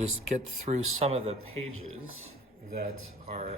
Just get through some of the pages that are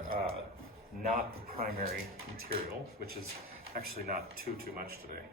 not the primary material, which is actually not too much today.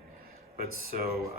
But so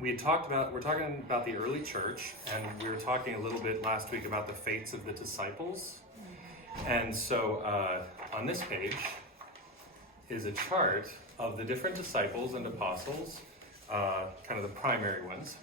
we're talking about the early church, and we were talking a little bit last week about the fates of the disciples. And so on this page is a chart of the different disciples and apostles, kind of the primary ones.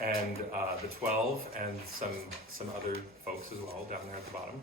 And the 12 and some other folks as well down there at the bottom,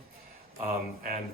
and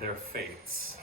their fates.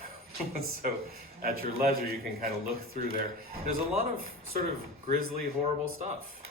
So at your leisure, you can kind of look through there. There's a lot of sort of grisly, horrible stuff.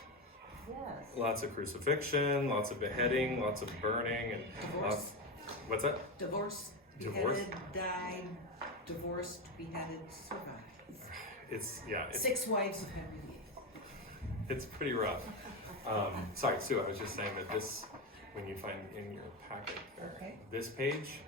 Yes. Lots of crucifixion, lots of beheading, lots of burning, and Divorce. What's that? Divorce. Divorce? Beheaded, died, divorced, beheaded, survived. It's 6 wives of Henry VIII. It's pretty rough. Sorry, Sue, I was just saying that this, when you find in your packet there, Okay. this page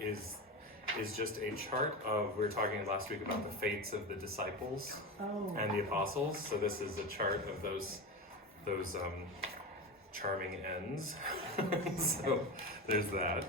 is just a chart of, we were talking last week about the fates of the disciples and the apostles. So this is a chart of those charming ends. So there's that.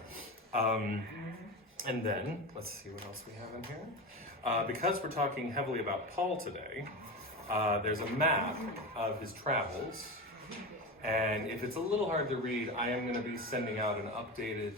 And then, let's see what else we have in here. Because we're talking heavily about Paul today, there's a map of his travels, and if it's a little hard to read, I am going to be sending out an updated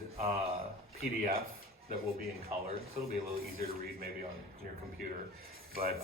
PDF that will be in color, so it'll be a little easier to read maybe on your computer. But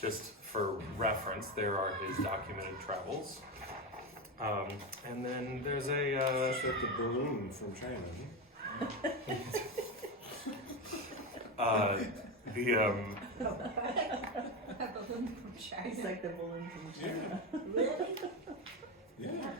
just for reference, there are his documented travels. And then there's It's like the balloon from China. It's like the balloon from China. Yeah.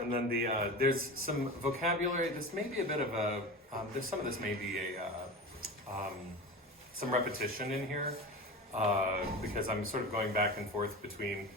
And then there's some vocabulary. This may be a bit of a. Some of this may be some repetition in here because I'm sort of going back and forth between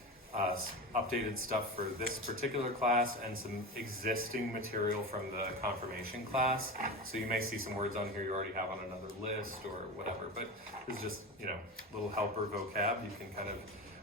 updated stuff for this particular class and some existing material from the confirmation class. So you may see some words on here you already have on another list or whatever. But it's just little helper vocab. You can kind of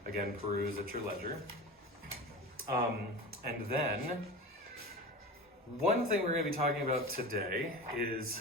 again peruse at your leisure. And then, one thing we're going to be talking about today is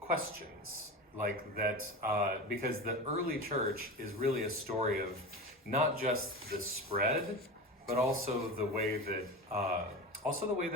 questions like that, because the early church is really a story of not just the spread, but also the way that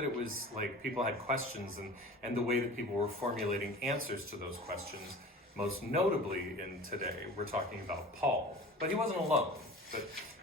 it was like people had questions and the way that people were formulating answers to those questions. Most notably in today, we're talking about Paul, but he wasn't alone.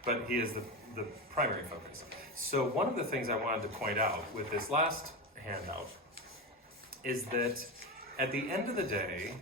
But he is the primary focus. So one of the things I wanted to point out with this last handout is that at the end of the day,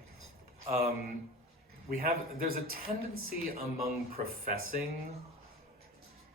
there's a tendency among professing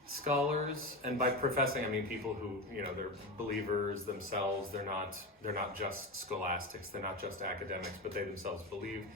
scholars, and by professing I mean people who they're believers themselves. They're not just scholastics. They're not just academics, but they themselves believe.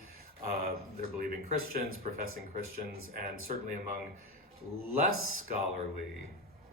They're believing Christians, professing Christians, and certainly among less scholarly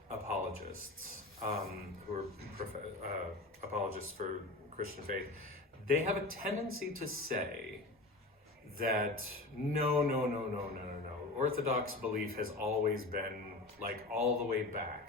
apologists who are apologists for Christian faith, they have a tendency to say that no, Orthodox belief has always been all the way back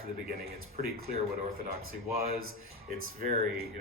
to the beginning. It's pretty clear what Orthodoxy was. It's very,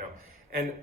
and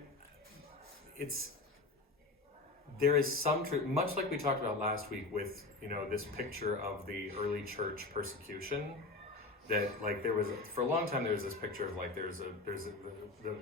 there is some truth, much like we talked about last week with this picture of the early church persecution, that there was for a long time there was this picture of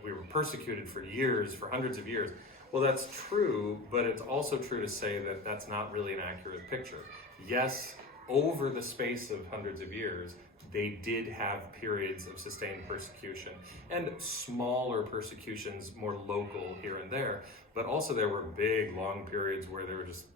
we were persecuted for years, for hundreds of years. Well, that's true, but it's also true to say that that's not really an accurate picture. Yes, over the space of hundreds of years, they did have periods of sustained persecution and smaller persecutions, more local here and there. But also there were big, long periods where there were just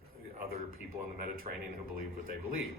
other people in the Mediterranean who believed what they believed.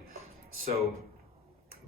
So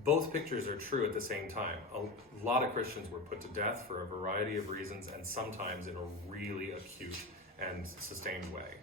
both pictures are true at the same time. A lot of Christians were put to death for a variety of reasons, and sometimes in a really acute and sustained way,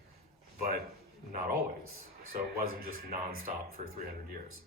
but not always. So it wasn't just nonstop for 300 years.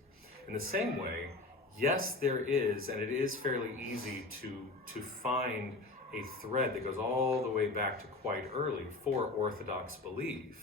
In the same way, yes, there is, and it is fairly easy to find a thread that goes all the way back to quite early for Orthodox belief.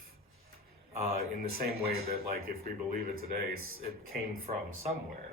in the same way that, like, if we believe it today, it came from somewhere.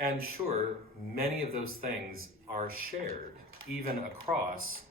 And sure, many of those things are shared, even across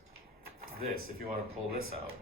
this, if you want to pull this out.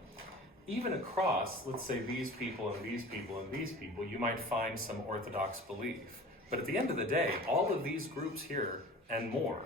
Even across, let's say, these people and these people and these people, you might find some Orthodox belief. But at the end of the day, all of these groups here and more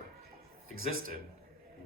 existed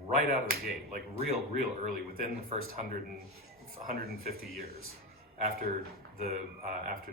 right out of the gate, like real early, within the first 150 years after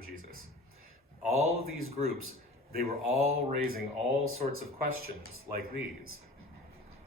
Jesus. All of these groups, they were all raising all sorts of questions like these.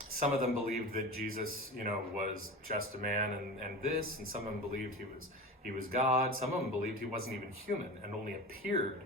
Some of them believed that Jesus, was just a man and this, and some of them believed he was God. Some of them believed he wasn't even human and only appeared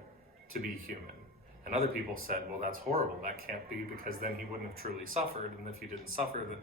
to be human. And other people said, well, that's horrible. That can't be, because then he wouldn't have truly suffered. And if he didn't suffer, then,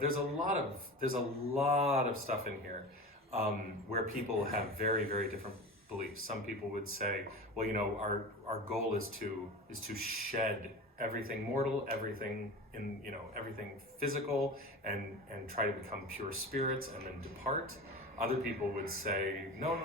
there's a lot of stuff in here where people have very, very different beliefs. Some people would say, well, our goal is to shed everything mortal, everything everything physical, and try to become pure spirits and then depart. Other people would say, no.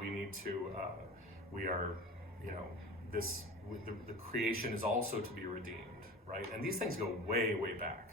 We need to. We are, the creation is also to be redeemed, right? And these things go way, way back.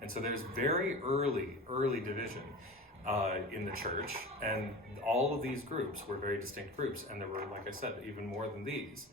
And so there's very early division in the church, and all of these groups were very distinct groups, and there were, like I said, even more than these.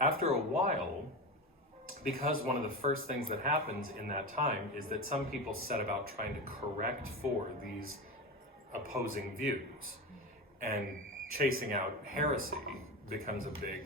After a while, because one of the first things that happens in that time is that some people set about trying to correct for these opposing views, and chasing out heresy becomes a big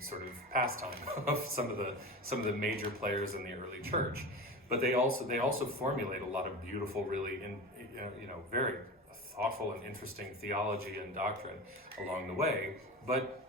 sort of pastime of some of the major players in the early church. But they also formulate a lot of beautiful, really, very thoughtful and interesting theology and doctrine along the way. But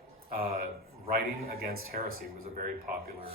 writing against heresy was a very popular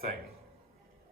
thing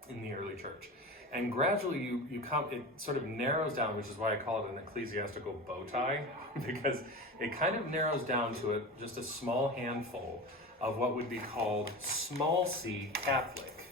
in the early church. And gradually it sort of narrows down, which is why I call it an ecclesiastical bow tie, because it kind of narrows down to just a small handful of what would be called small c Catholic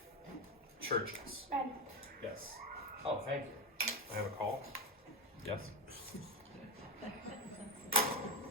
churches. Yes. Oh, thank you. I have a call. Yes.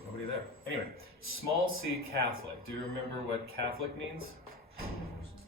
Nobody there. Anyway, small c Catholic. Do you remember what Catholic means?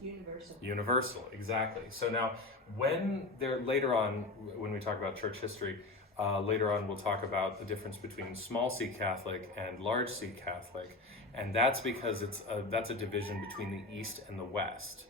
Universal. Universal, exactly. So now, later on, when we talk about church history, later on we'll talk about the difference between small c Catholic and large c Catholic, and that's because that's a division between the East and the West.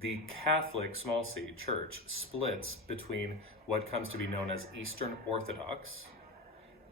The Catholic small c church splits between what comes to be known as Eastern Orthodox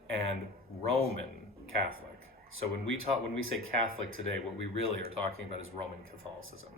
and Roman Catholic. So when we say Catholic today, what we really are talking about is Roman Catholicism.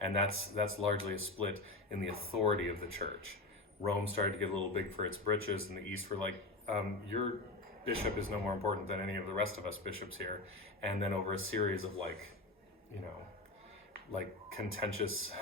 And that's largely a split in the authority of the church. Rome started to get a little big for its britches, and the East were like, your bishop is no more important than any of the rest of us bishops here. And then over a series of contentious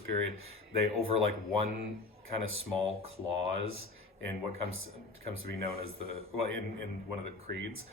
period, they, over one kind of small clause in what comes to be known as in one of the creeds,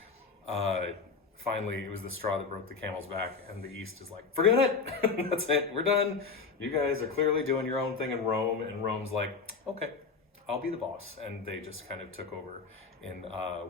finally it was the straw that broke the camel's back, and the East is like, forget it. That's it, we're done. You guys are clearly doing your own thing in Rome. And Rome's like, okay, I'll be the boss. And they just kind of took over in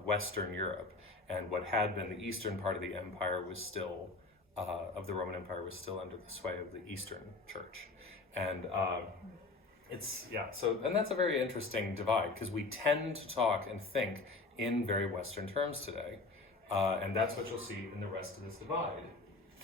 Western Europe. And what had been the eastern part of the empire was still, of the Roman Empire, was still under the sway of the Eastern Church. And and that's a very interesting divide, because we tend to talk and think in very Western terms today. And that's what you'll see in the rest of this divide,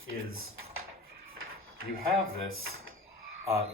is you have this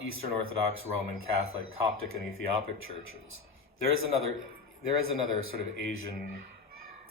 Eastern Orthodox, Roman Catholic, Coptic, and Ethiopic churches. There is another sort of Asian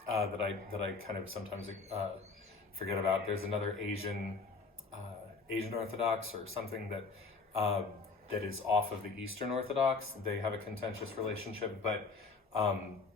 that I kind of sometimes forget about. There's another Asian Orthodox or something that is off of the Eastern Orthodox. They have a contentious relationship, but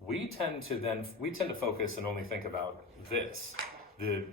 we tend to focus and only think about this, the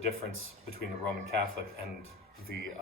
difference between the Roman Catholic and the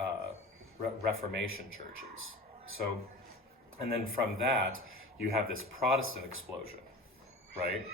Reformation churches. So, and then from that, you have this Protestant explosion, right?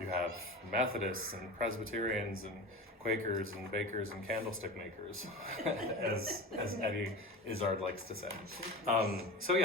You have Methodists and Presbyterians and Quakers and bakers and candlestick makers, as Eddie Izzard likes to say. So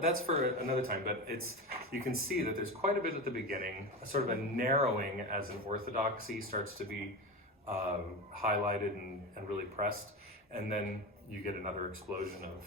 that's for another time. But you can see that there's quite a bit at the beginning, a sort of a narrowing as an orthodoxy starts to be highlighted and really pressed, and then you get another explosion of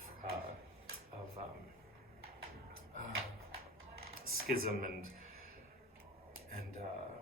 schism and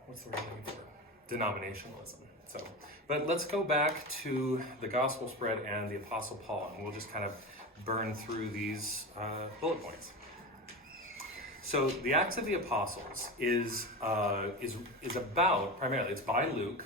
what's the word I'm looking for? Denominationalism. So, but let's go back to the gospel spread and the Apostle Paul, and we'll just kind of burn through these bullet points. So the Acts of the Apostles is about, primarily, it's by Luke,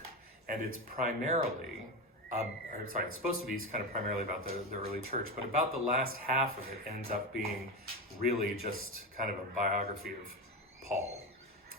and it's primarily, it's supposed to be kind of primarily about the early church, but about the last half of it ends up being really just kind of a biography of Paul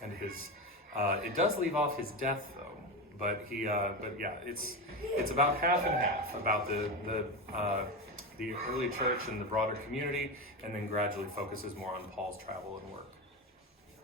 and his. It does leave off his death though, but it's about half and half about the early church and the broader community, and then gradually focuses more on Paul's travel and work.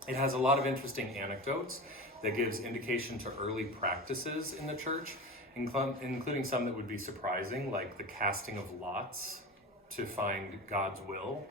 It has a lot of interesting anecdotes that gives indication to early practices in the church, including some that would be surprising, like the casting of lots to find God's will.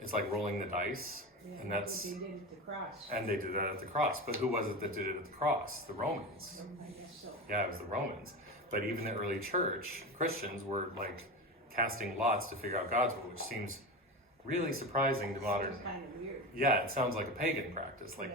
It's like rolling the dice. Yeah, And that's they did it at the cross. and they did that at the cross. But who was it that did it at the cross? The Romans. I guess so. Yeah, it was the Romans. But even the early church, Christians were like casting lots to figure out God's will, which seems really surprising to modern. It's kind of weird. Yeah, it sounds like a pagan practice, like,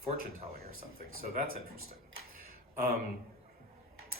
fortune telling or something. So that's interesting.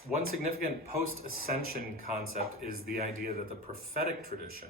One significant post-ascension concept is the idea that the prophetic tradition,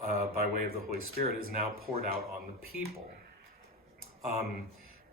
by way of the Holy Spirit, is now poured out on the people.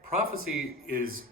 Prophecy is,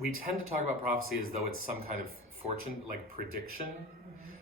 we tend to talk about prophecy as though it's some kind of fortune, like prediction,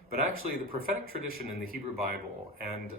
but actually the prophetic tradition in the Hebrew Bible and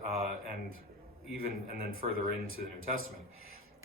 then further into the New Testament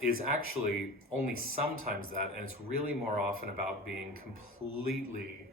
is actually only sometimes that, and it's really more often about being completely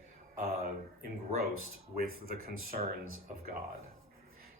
engrossed with the concerns of God.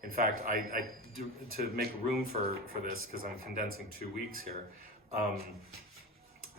In fact, I do, to make room for this, because I'm condensing 2 weeks here,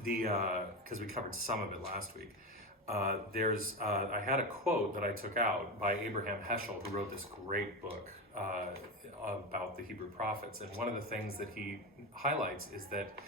because we covered some of it last week. I had a quote that I took out by Abraham Heschel, who wrote this great book about the Hebrew prophets. And one of the things that he highlights is that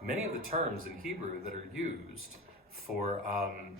many of the terms in Hebrew that are used for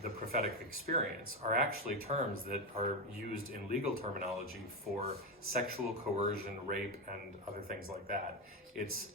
the prophetic experience are actually terms that are used in legal terminology for sexual coercion, rape, and other things like that. It's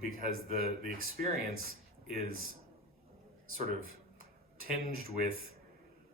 because the experience is sort of tinged with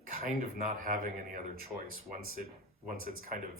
kind of not having any other choice once it's kind of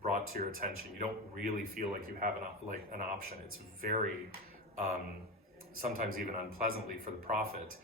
brought to your attention. You don't really feel like you have an option. It's very sometimes even unpleasantly for the prophet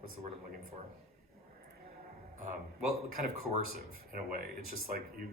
what's the word I'm looking for? Kind of coercive in a way. It's just like you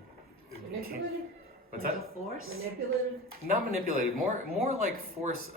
can't. Manipulative? What's Like that? a force? Manipulative? Not manipulated. More like force.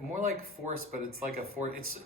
More like force, but it's like a force. It's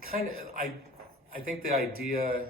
kind of. I think the idea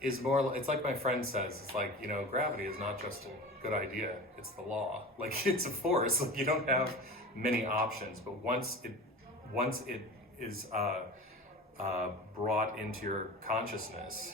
is more. It's like my friend says. It's like, gravity is not just a good idea. It's the law. Like, it's a force. Like, you don't have many options. But once it is brought into your consciousness,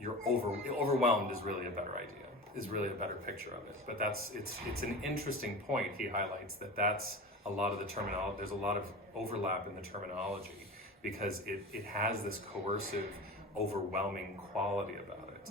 you're overwhelmed is really a better idea. Is really a better picture of it. But it's an interesting point he highlights, that's a lot of the terminology. There's a lot of overlap in the terminology because it has this coercive, overwhelming quality about it.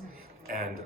And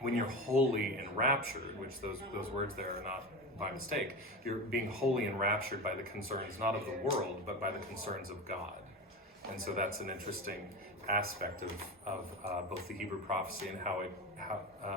when you're wholly enraptured, which those words there are not by mistake, you're being wholly enraptured by the concerns not of the world, but by the concerns of God. And so that's an interesting aspect of both the Hebrew prophecy and how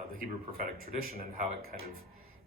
the Hebrew prophetic tradition and how it kind of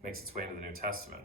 makes its way into the New Testament.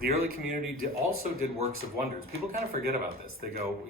The early community also did works of wonders. People kind of forget about this. They go,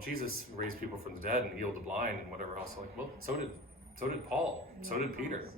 Jesus raised people from the dead and healed the blind and whatever else. Like, well, so did Paul. So did Peter.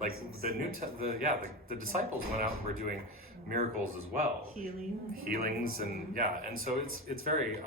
Like the disciples went out and were doing miracles as well. Healings and so it's very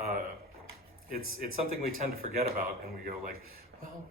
it's something we tend to forget about, and we go like, well,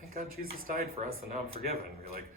thank God Jesus died for us and now I'm forgiven. You're like,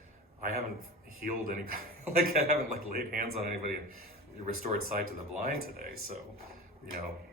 I haven't healed anybody. Like, I haven't laid hands on anybody and restored sight to the blind today. So,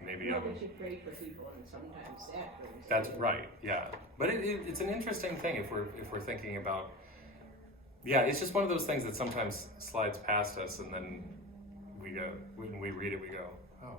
maybe No, we should pray for people, and sometimes that brings. That's right. Yeah, but it's an interesting thing if we're thinking about yeah, it's just one of those things that sometimes slides past us, and then we go, when we read it, we go, oh,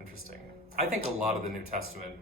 interesting. I think a lot of the New Testament,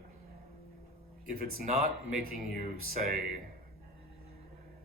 if it's not making you say,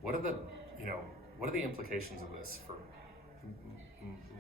what are the implications of this for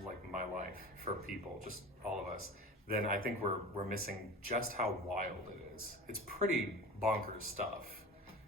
like my life, for people, just all of us, then I think we're missing just how wild it is. It's pretty bonkers stuff.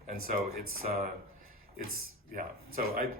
And so it's yeah. So I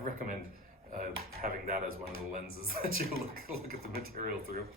recommend having that as one of the lenses that you look at the material through.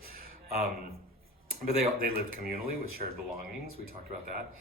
But they lived communally with shared belongings. We talked about that.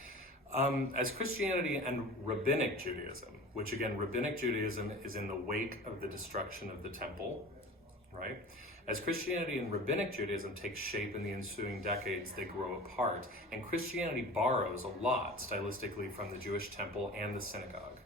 As Christianity and Rabbinic Judaism, which again, Rabbinic Judaism is in the wake of the destruction of the temple, right? As Christianity and Rabbinic Judaism take shape in the ensuing decades, they grow apart. And Christianity borrows a lot stylistically from the Jewish temple and the synagogue.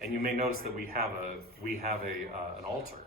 And you may notice that we have an altar.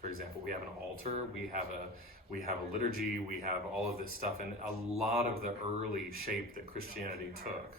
For example, we have an altar, we have a liturgy, we have all of this stuff, and a lot of the early shape that Christianity took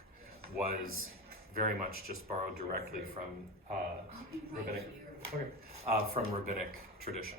was very much just borrowed directly from rabbinic tradition.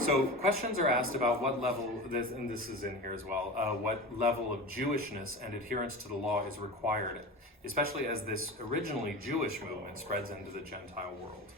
So questions are asked about what level, and this is in here as well, what level of Jewishness and adherence to the law is required, especially as this originally Jewish movement spreads into the Gentile world.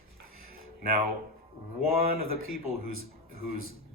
Now, one of the people who's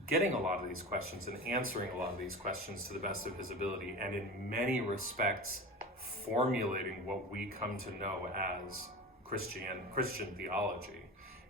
getting a lot of these questions and answering a lot of these questions to the best of his ability, and in many respects formulating what we come to know as Christian theology,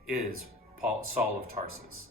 is Saul of Tarsus.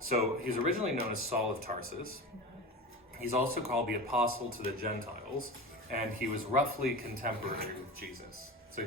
So he's originally known as Saul of Tarsus. He's also called the Apostle to the Gentiles, and he was roughly contemporary with Jesus. So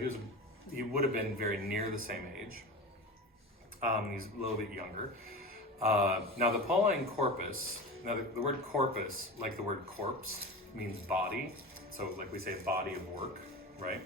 he would have been very near the same age. He's a little bit younger. Now the Pauline corpus, the word corpus, like the word corpse, means body. So like we say, body of work, right?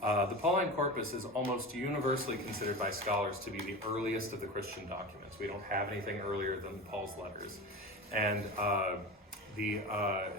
The Pauline corpus is almost universally considered by scholars to be the earliest of the Christian documents. We don't have anything earlier than Paul's letters. And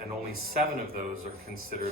only 7 of those are consistently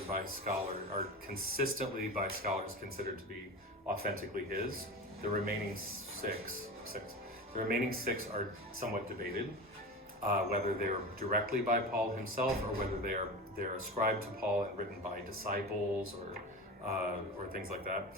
by scholars considered to be authentically his. The remaining six are somewhat debated, whether they're directly by Paul himself or whether they're ascribed to Paul and written by disciples or things like that.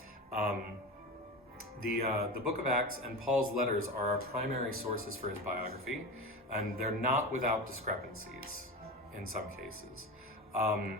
The Book of Acts and Paul's letters are our primary sources for his biography, and they're not without discrepancies in some cases. I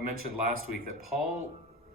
mentioned last week that Paul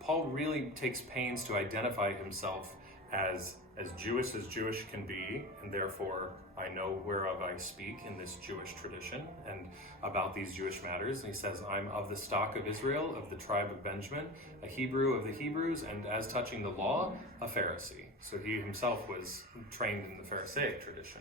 really takes pains to identify himself as Jewish as Jewish can be, and therefore I know whereof I speak in this Jewish tradition and about these Jewish matters. And he says, I'm of the stock of Israel, of the tribe of Benjamin, a Hebrew of the Hebrews, and as touching the law, a Pharisee. So he himself was trained in the Pharisaic tradition.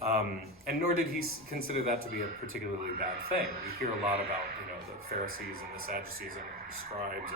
And nor did he consider that to be a particularly bad thing. We hear a lot about, the Pharisees and the Sadducees and the scribes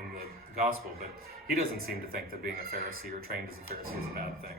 in the gospel, but he doesn't seem to think that being a Pharisee or trained as a Pharisee is a bad thing.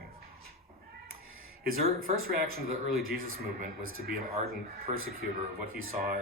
His first reaction to the early Jesus movement was to be an ardent persecutor of what he saw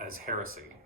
as heresy.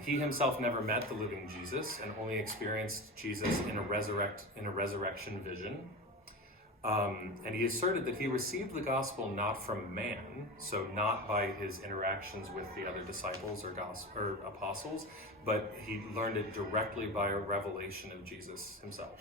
He himself never met the living Jesus and only experienced Jesus in a resurrection vision. And he asserted that he received the gospel not from man, so not by his interactions with the other disciples or apostles, but he learned it directly by a revelation of Jesus himself.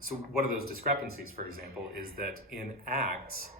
So one of those discrepancies, for example, is that in Acts,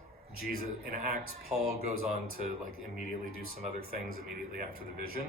Paul goes on to immediately do some other things immediately after the vision,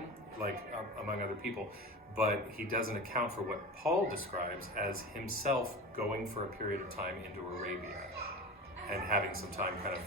among other people. But he doesn't account for what Paul describes as himself going for a period of time into Arabia and having some time kind of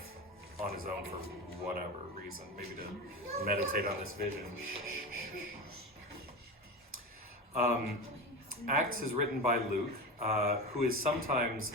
on his own for whatever reason, maybe to meditate on this vision. Acts is written by Luke, who is sometimes,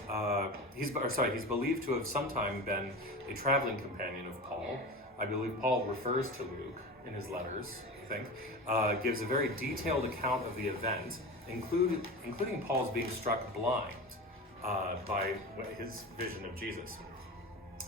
he's believed to have sometime been a traveling companion of Paul. I believe Paul refers to Luke in his letters, gives a very detailed account of the event, including Paul's being struck blind by his vision of Jesus.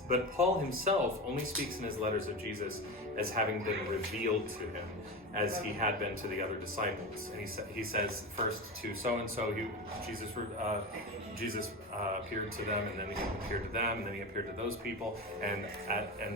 But Paul himself only speaks in his letters of Jesus as having been revealed to him, as he had been to the other disciples. And he says first to so-and-so, Jesus appeared to them, and then he appeared to them, and then he appeared to those people, and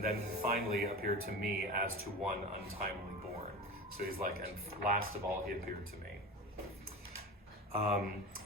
then he finally appeared to me as to one untimely born. So he's like, and last of all, he appeared to me.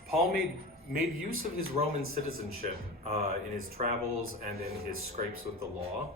Paul made use of his Roman citizenship in his travels and in his scrapes with the law.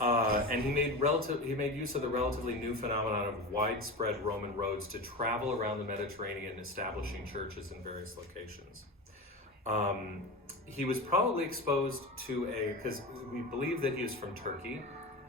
And he made use of the relatively new phenomenon of widespread Roman roads to travel around the Mediterranean, establishing churches in various locations. He was probably exposed to because we believe that he was from Turkey,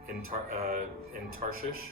in Tarshish,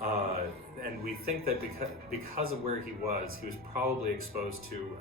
and we think that because of where he was probably exposed to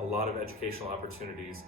a lot of educational opportunities,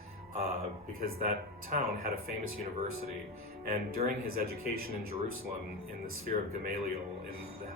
because that town had a famous university. And during his education in Jerusalem, in the sphere of Gamaliel, in the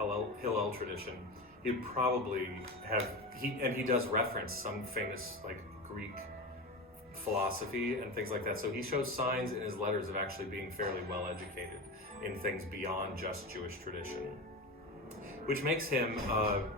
Hillel tradition, he'd probably he does reference some famous Greek philosophy and things like that. So he shows signs in his letters of actually being fairly well educated in things beyond just Jewish tradition, which makes him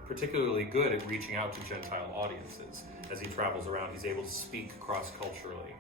particularly good at reaching out to Gentile audiences. As he travels around, he's able to speak cross-culturally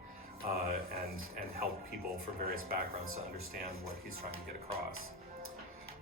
and help people from various backgrounds to understand what he's trying to get across.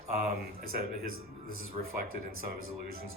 I said this is reflected in some of his allusions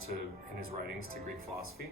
in his writings to Greek philosophy.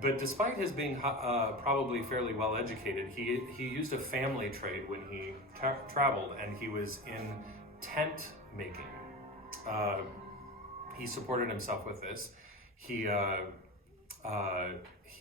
But despite his being probably fairly well educated, he used a family trade when he traveled, and he was in tent making. He supported himself with this. He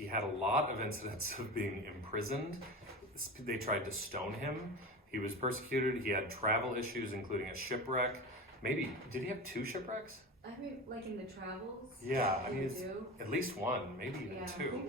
had a lot of incidents of being imprisoned. They tried to stone him. He was persecuted. He had travel issues, including a shipwreck. Maybe, did he have 2 shipwrecks? I mean, like in the travels? Yeah, I mean, do. at least 1, maybe even 2.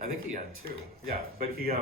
I think he had 2. Yeah, but he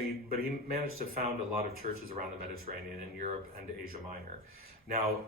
he managed to found a lot of churches around the Mediterranean in Europe and Asia Minor. Now,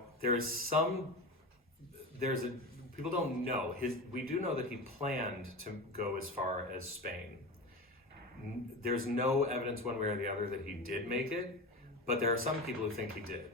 people don't know. We do know that he planned to go as far as Spain. There's no evidence one way or the other that he did make it, but there are some people who think he did.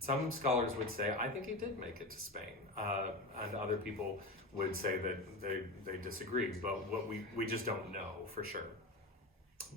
Some scholars would say, I think he did make it to Spain, and other people would say that they disagree, but we just don't know for sure.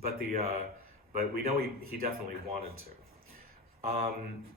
But we know he definitely wanted to.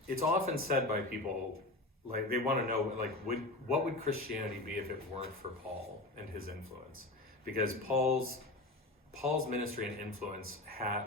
It's often said by people, they want to know, what would Christianity be if it weren't for Paul and his influence? Because Paul's ministry and influence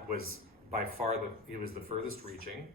was by far he was the furthest reaching.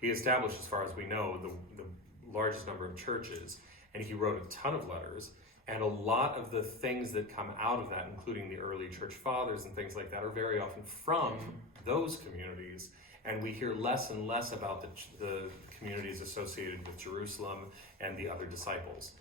He established, as far as we know, the largest number of churches, and he wrote a ton of letters. And a lot of the things that come out of that, including the early church fathers and things like that, are very often from those communities. And we hear less and less about the communities associated with Jerusalem and the other disciples.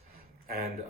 And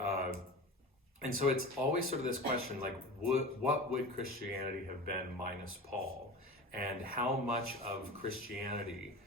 so it's always sort of this question, what would Christianity have been minus Paul? And how much of Christianity,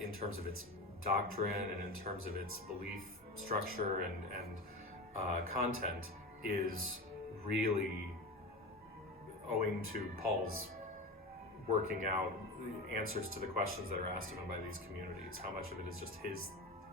in terms of its doctrine and in terms of its belief structure and content, is really owing to Paul's working out answers to the questions that are asked of him by these communities? How much of it is just his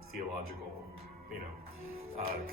theological,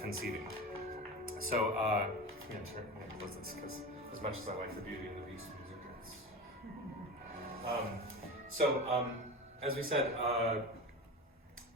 conceiving? So, I'm going to close this, because as much as I like the Beauty and the Beast music, as we said,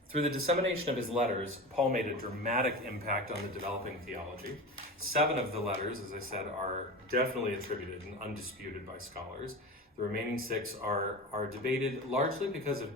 through the dissemination of his letters, Paul made a dramatic impact on the developing theology. 7 of the letters, as I said, are definitely attributed and undisputed by scholars. The remaining 6 are debated largely because of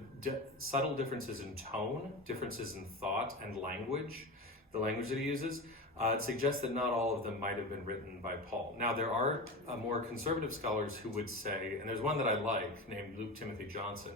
subtle differences in tone, differences in thought and language, the language that he uses. It suggests that not all of them might have been written by Paul. Now, there are more conservative scholars who would say, and there's one that I like, named Luke Timothy Johnson,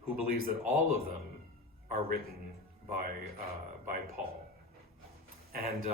who believes that all of them are written by Paul. And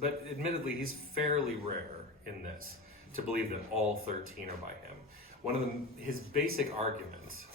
but admittedly, he's fairly rare in this, to believe that all 13 are by him. One of his basic argument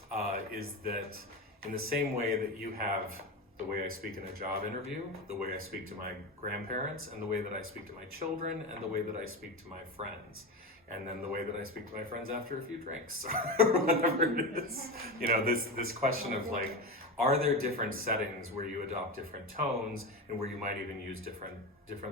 is that in the same way that you have the way I speak in a job interview, the way I speak to my grandparents, and the way that I speak to my children, and the way that I speak to my friends, and then the way that I speak to my friends after a few drinks, or whatever it is. You know, this question of like, are there different settings where you adopt different tones and where you might even use different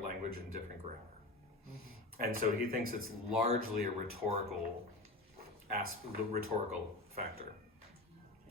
language and different grammar? And so he thinks it's largely a rhetorical factor.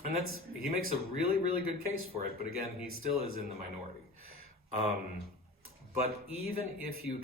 And he makes a really, really good case for it, but again, he still is in the minority. But even if you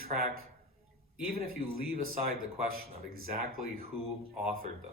leave aside the question of exactly who authored them,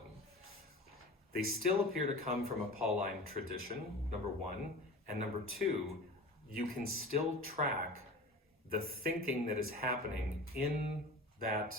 they still appear to come from a Pauline tradition, number one, and number two, you can still track the thinking that is happening in that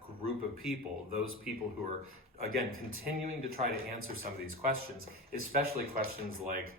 group of people, those people who are, again, continuing to try to answer some of these questions, especially questions like,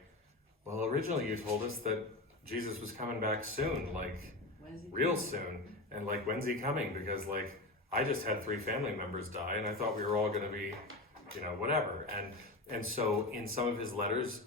well, originally you told us that Jesus was coming back soon, like real soon, and like, when's he coming? Because like, I just had 3 family members die and I thought we were all gonna be, you know, whatever. And so in some of his letters,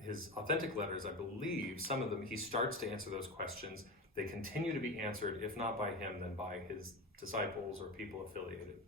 his authentic letters, I believe, some of them, he starts to answer those questions. They continue to be answered, if not by him, then by his disciples or people affiliated.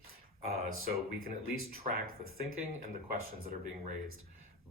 So we can at least track the thinking and the questions that are being raised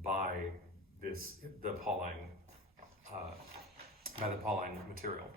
by the Pauline material.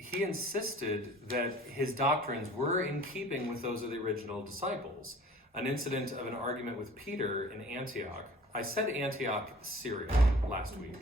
He insisted that his doctrines were in keeping with those of the original disciples. An incident of an argument with Peter in Antioch. I said Antioch, Syria last week.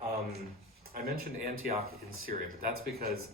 I mentioned Antioch in Syria, but that's because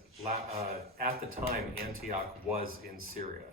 at the time Antioch was in Syria.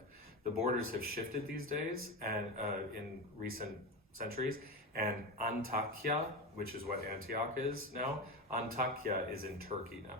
The borders have shifted these days and in recent centuries, and Antakya, which is what Antioch is now, Antakya is in Turkey now.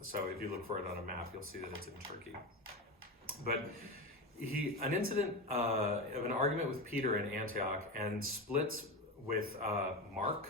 So if you look for it on a map, you'll see that it's in Turkey. But an incident of an argument with Peter in Antioch, and splits with Mark,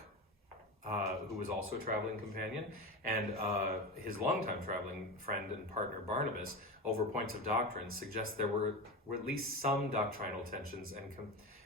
who was also a traveling companion, and his longtime traveling friend and partner Barnabas, over points of doctrine, suggests there were at least some doctrinal tensions,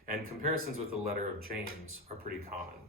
and comparisons with the letter of James are pretty common.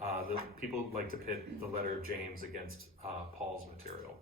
The people like to pit the letter of James against Paul's material.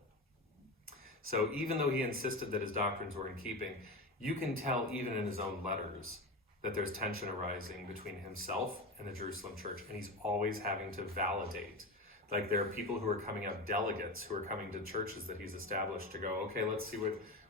So even though he insisted that his doctrines were in keeping, you can tell even in his own letters that there's tension arising between himself and the Jerusalem church, and he's always having to validate. Like, there are people who are coming out, delegates who are coming to churches that he's established to go, okay, let's see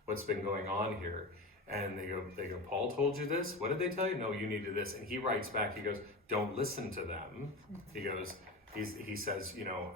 what's been going on here. And they go, Paul told you this? What did they tell you? No, you needed this. And he writes back, he goes, don't listen to them. He goes, he says, you know,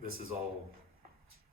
this is all,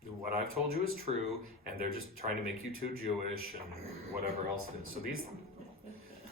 what I've told you is true, and they're just trying to make you too Jewish and whatever else it is. So these,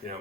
you know,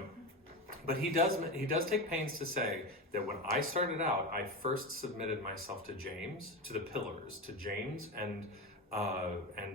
but he does take pains to say that when I started out, I first submitted myself to James, to the pillars, to James and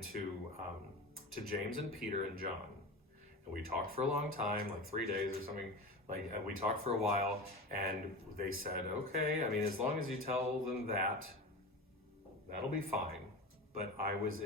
to James and Peter and John. And we talked for a long time, like 3 days or something, and we talked for a while, and they said, okay, I mean, as long as you tell them that, that'll be fine. But I was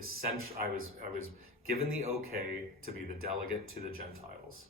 given the okay to be the delegate to the Gentiles,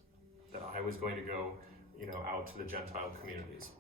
that I was going to go, you know, out to the Gentile communities.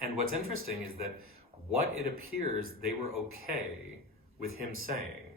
And what's interesting is that what it appears they were okay with him saying,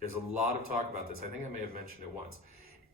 there's a lot of talk about this, I think I may have mentioned it once,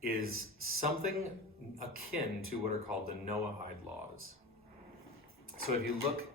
is something akin to what are called the Noahide laws. So if you look,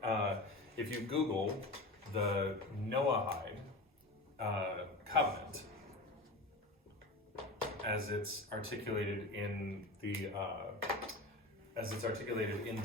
if you Google the Noahide covenant, as it's articulated in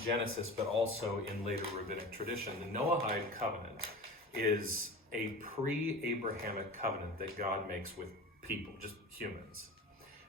Genesis, but also in later rabbinic tradition, the Noahide covenant is a pre-Abrahamic covenant that God makes with people, just humans.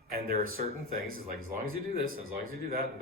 And there are certain things, it's like, as long as you do this, and as long as you do that, and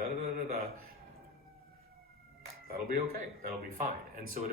that'll be okay, that'll be fine. And so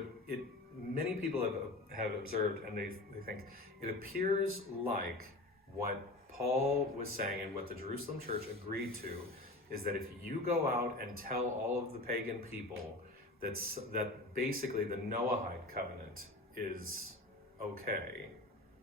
many people have observed, and they think, it appears like what Paul was saying and what the Jerusalem church agreed to is that if you go out and tell all of the pagan people that basically the Noahide covenant is okay,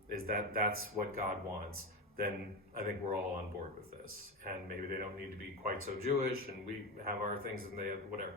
is that's what God wants, then I think we're all on board with this. And maybe they don't need to be quite so Jewish, and we have our things and they have whatever.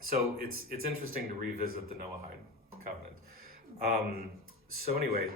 So it's interesting to revisit the Noahide covenant. So anyway,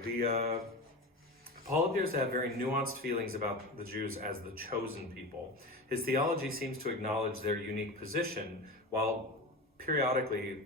Paul appears to have very nuanced feelings about the Jews as the chosen people. His theology seems to acknowledge their unique position while periodically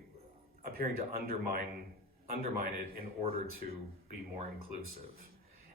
appearing to undermine it in order to be more inclusive.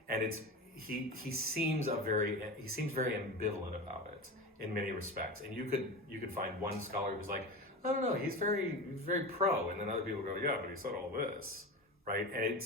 And he seems very ambivalent about it in many respects. And you could find one scholar who's like, I don't know, he's very pro, and then other people go, yeah, but he said all this, right? And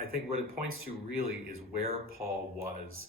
I think what it points to really is where Paul was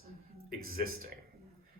existing.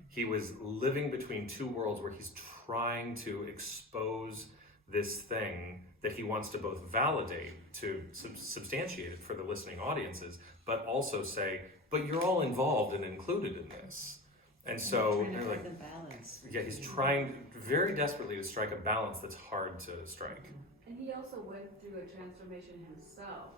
He was living between two worlds where he's trying to expose this thing that he wants to both validate, to substantiate it for the listening audiences, but also say, but you're all involved and included in this. And so Trying to they're find like, the balance. yeah, he's trying very desperately to strike a balance that's hard to strike. And he also went through a transformation himself.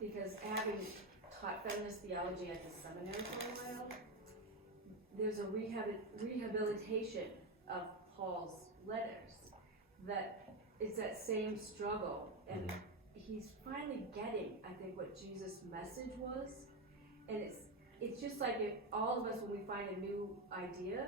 Because having taught feminist theology at the seminary for a while, there's a rehabilitation of Paul's letters that is that same struggle. And he's finally getting, I think, what Jesus' message was. And it's just like if all of us, when we find a new idea,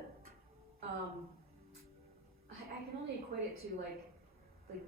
I can only equate it to like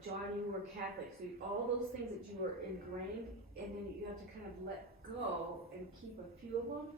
John, you were Catholic, so all those things that you were ingrained, and then you have to kind of let go and keep a few of them.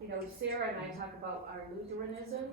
You know, Sarah and I talk about our Lutheranism,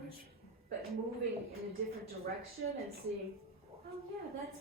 but moving in a different direction and seeing, oh yeah, that's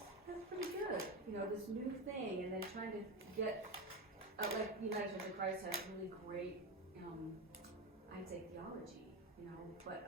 pretty good. You know, this new thing, and then trying to get, like United Church of Christ has really great, I'd say theology, you know, but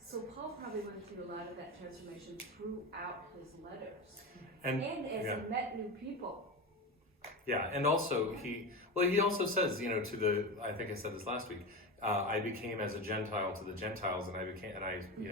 so Paul probably went through a lot of that transformation throughout his letters, and as he met new people. Yeah, and also he also says, you know, I think I said this last week, I became as a Gentile to the Gentiles, and I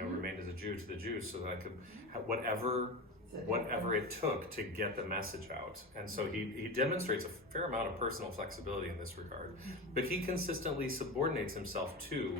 remained as a Jew to the Jews, so that I could have whatever it took to get the message out. And so he demonstrates a fair amount of personal flexibility in this regard, but he consistently subordinates himself to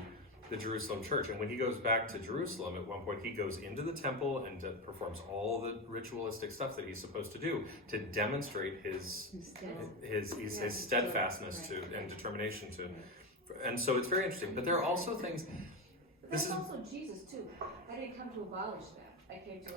the Jerusalem church. And when he goes back to Jerusalem, at one point he goes into the temple and performs all the ritualistic stuff that he's supposed to do to demonstrate his steadfastness and determination to. And so it's very interesting. But there are also things. But that's also Jesus too. I didn't come to abolish them. I came to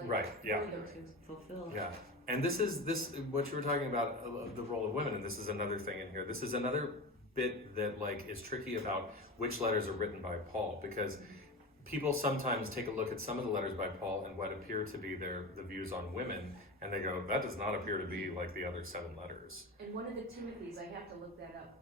Fulfill. Yeah. And this what you were talking about, the role of women, and this is another thing in here. This is another bit that is tricky about which letters are written by Paul, because people sometimes take a look at some of the letters by Paul and what appear to be the views on women, and they go, that does not appear to be like the other 7 letters. And one of the Timothys, I have to look that up.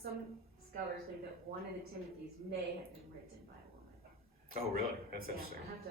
Some scholars think that one of the Timothys may have been written by a woman. Oh, really? That's interesting. I have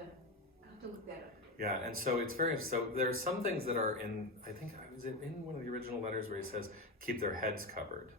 to look that up. Yeah, and so it's very interesting. So there are some things that are in, I think, was it in one of the original letters where he says, keep their heads covered.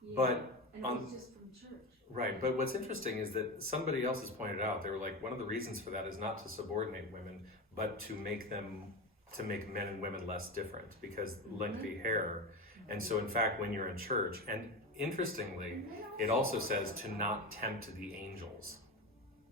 Yeah. But and it was just from church. Right, but what's interesting is that somebody else has pointed out, they were like, one of the reasons for that is not to subordinate women, but to make men and women less different, because lengthy hair. And so in fact, when you're in church, and interestingly, it also says to not tempt the angels,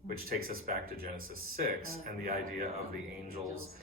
which takes us back to Genesis 6 and the idea of the angels,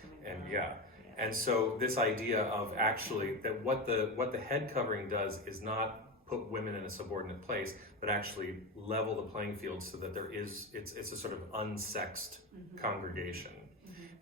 and so this idea of actually that what the head covering does is not put women in a subordinate place, but actually level the playing field so that it's a sort of unsexed congregation.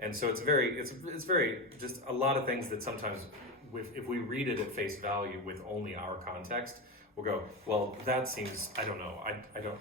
And so it's very just a lot of things that sometimes if we read it at face value with only our context, we'll go, well, that seems, I don't know, I don't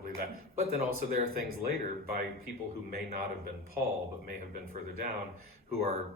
believe that. But then also there are things later by people who may not have been Paul, but may have been further down, who are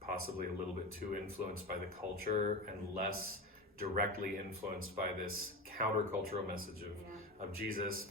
possibly a little bit too influenced by the culture and less directly influenced by this countercultural message of Jesus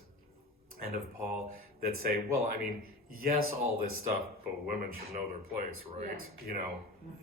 and of Paul, that say, well, I mean, yes, all this stuff, but women should know their place, right? Yeah. You know,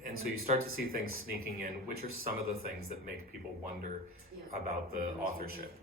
and so you start to see things sneaking in, which are some of the things that make people wonder about the authorship.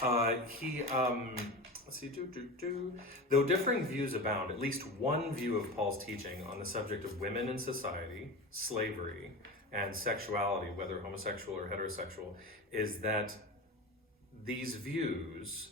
Let's see, Though differing views abound, at least one view of Paul's teaching on the subject of women in society, slavery, and sexuality, whether homosexual or heterosexual, is that these views,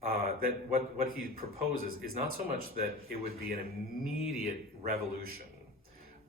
that what he proposes is not so much that it would be an immediate revolution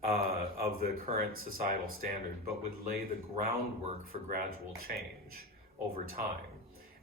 of the current societal standard, but would lay the groundwork for gradual change over time.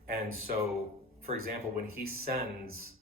And so, for example, when he sends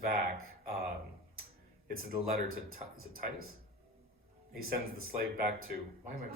back, it's in the letter to, is it Titus? He sends the slave back to, Philemon.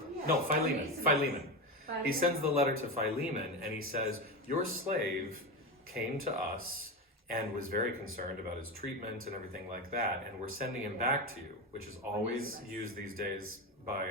He sends the letter to Philemon and he says, your slave came to us and was very concerned about his treatment and everything like that, and we're sending him back to you, which is always used these days by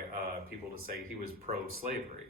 people to say he was pro-slavery,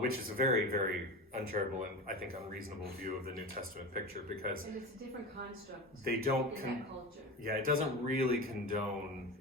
which is a very, very uncharitable and I think unreasonable view of the New Testament picture, because And it's a different construct they don't in that culture. yeah, it doesn't really condone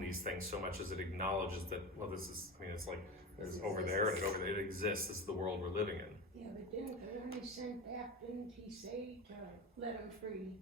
these things so much as it acknowledges that, well, this is, I mean, it's like there's over there and over there, it exists, this is the world we're living in. Yeah, but didn't, when he sent back, didn't he say to let him free?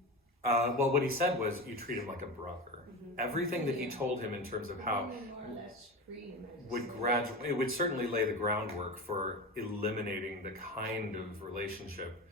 Well, what he said was, you treat him like a brother. Mhm. Everything that he told him in terms of how More or less free him as a would slave. it would certainly lay the groundwork for eliminating the kind of relationship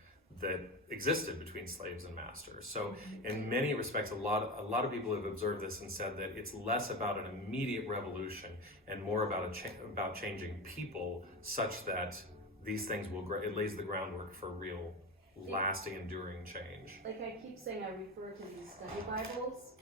that existed between slaves and masters. So in many respects, a lot of people have observed this and said that it's less about an immediate revolution and more about about changing people such that these things it lays the groundwork for real lasting, enduring change. Like I keep saying, I refer to these study Bibles.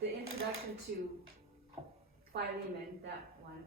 The introduction to Philemon, that one,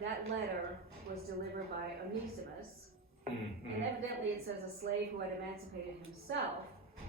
that letter was delivered by Onesimus. Mm-hmm. And evidently it says a slave who had emancipated himself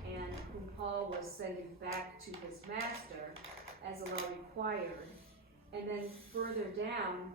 and whom Paul was sending back to his master as the law required. And then further down,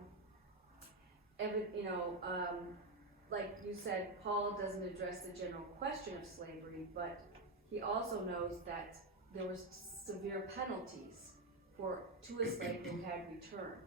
like you said, Paul doesn't address the general question of slavery, but he also knows that there were severe penalties to a slave who had returned.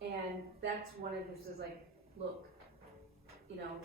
And that's one of his, like, look,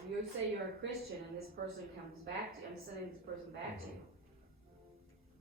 you say you're a Christian and this person comes back to you, I'm sending this person back to you.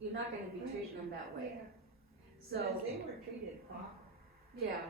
You're not gonna be treating them that way. Yeah, So, because they were treated properly. yeah,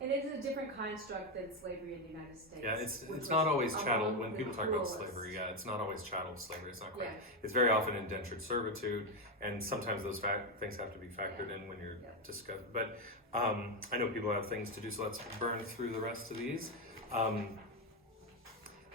and it's a different construct than slavery in the United States. Yeah, it's which not was always chattel. among When the people talk about cruelest. slavery, yeah, it's not always chattel slavery. It's not quite. Yeah. It's very often indentured servitude, and sometimes those things have to be factored in when you're Yeah. discussing. But I know people have things to do, so let's burn through the rest of these.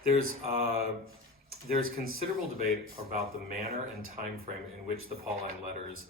There's considerable debate about the manner and time frame in which the Pauline letters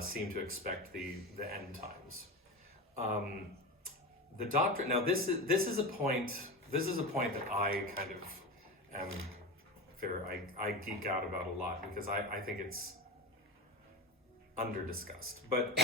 seem to expect the end times. The doctrine. Now, this is a point. This is a point that I kind of am I geek out about a lot because I think it's under discussed. But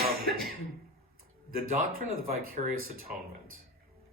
the doctrine of the vicarious atonement.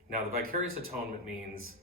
Now, the vicarious atonement means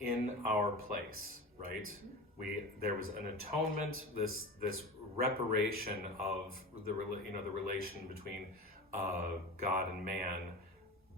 in our place, right? There was an atonement, this reparation of the relation between God and man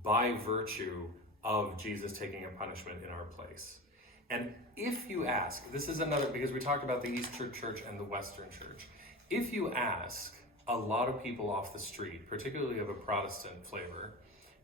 by virtue of Jesus taking a punishment in our place. And if you ask, this is another, because we talked about the Eastern Church and the Western Church. If you ask a lot of people off the street, particularly of a Protestant flavor,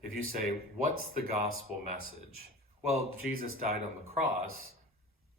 if you say, what's the gospel message? Well, Jesus died on the cross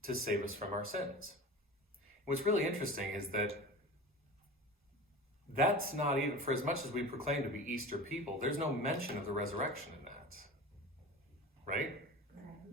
to save us from our sins. What's really interesting is that that's not even, for as much as we proclaim to be Easter people, there's no mention of the resurrection in that, right?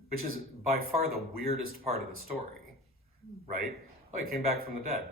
Which is by far the weirdest part of the story, right? Oh, he came back from the dead.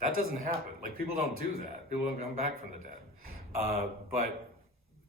That doesn't happen. Like, people don't do that. People don't come back from the dead. But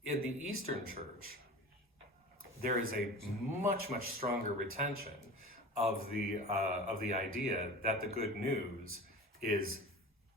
in the Eastern Church, there is a much, much stronger retention of the idea that the good news is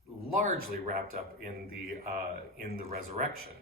largely wrapped up in the resurrection.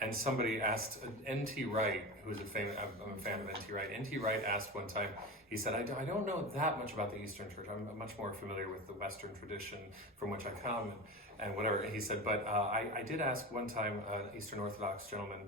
And somebody asked N.T. Wright, who's I'm a fan of N.T. Wright. N.T. Wright asked one time, he said, I don't know that much about the Eastern Church. I'm much more familiar with the Western tradition from which I come and whatever. And he said, but I did ask one time an Eastern Orthodox gentleman,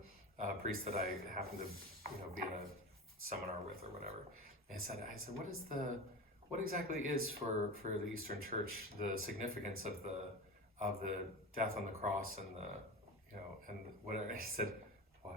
priest that I happened to be in a seminar with or whatever. And I said, what exactly is for the Eastern Church the significance of the death on the cross and and whatever? He said, why,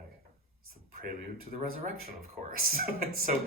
it's the prelude to the resurrection, of course. So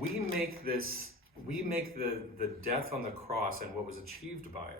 we make the death on the cross and what was achieved by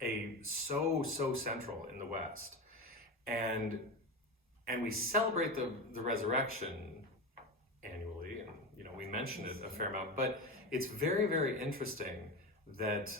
it so central in the West. and we celebrate the resurrection annually, and we mention it a fair amount. But it's very, very interesting that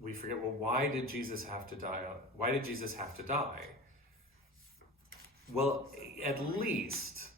we forget. Well, why did Jesus have to die? Why did Jesus have to die? Well, at least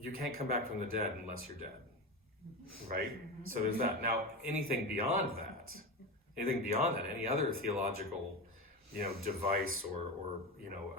you can't come back from the dead unless you're dead, right? So there's that. Now, anything beyond that, any other theological, device or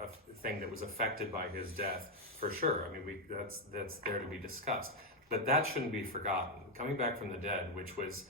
a thing that was affected by his death, for sure. I mean, that's there to be discussed. But that shouldn't be forgotten. Coming back from the dead, which was,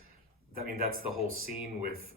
that's the whole scene with,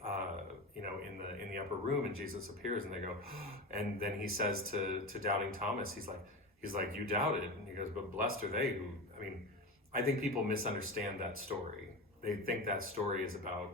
in the upper room, and Jesus appears, and they go, and then he says to doubting Thomas, he's like, you doubted, and he goes, but blessed are they who. I think people misunderstand that story. They think that story is about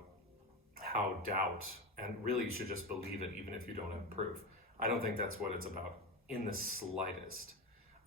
how doubt, and really you should just believe it even if you don't have proof. I don't think that's what it's about in the slightest.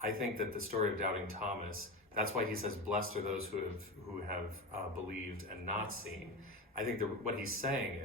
I think that the story of doubting Thomas, that's why he says, blessed are those who have believed and not seen. I think what he's saying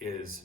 is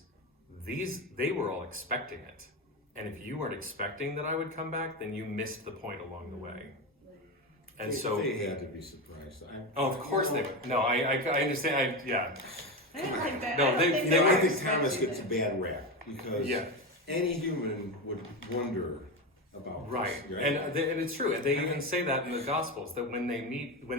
they were all expecting it. And if you weren't expecting that I would come back, then you missed the point along the way. And so they had to be surprised. of course they would. No, I understand. Yeah. I didn't think that. No, I don't they- think they were I think expecting Thomas it. gets a bad rap because any human would wonder about Right, this, and it's true. And they even say that in the Gospels, that when they meet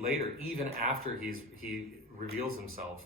later, even after he reveals himself,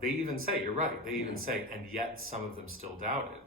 they even say, "You're right." They even say, and yet some of them still doubted.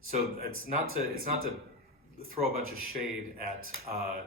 So it's not to throw a bunch of shade at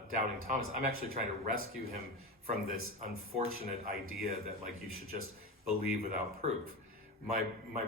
doubting Thomas. I'm actually trying to rescue him from this unfortunate idea that you should just believe without proof. My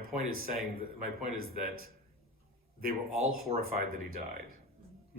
point is that they were all horrified that he died.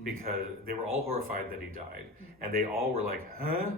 Because they were all horrified that he died, and they all were like, "Huh?"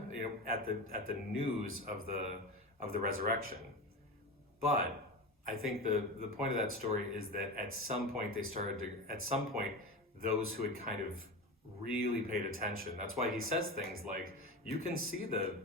At the news of the resurrection. But I think the point of that story is that at some point those who had kind of really paid attention. That's why he says things like, "You can see the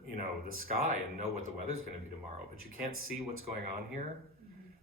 sky and know what the weather's going to be tomorrow, but you can't see what's going on here."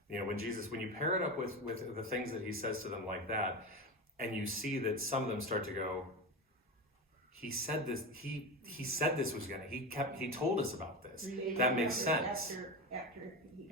When you pair it up with the things that he says to them like that. And you see that some of them start to go, he said this, he said this was gonna, he told us about this. That makes sense.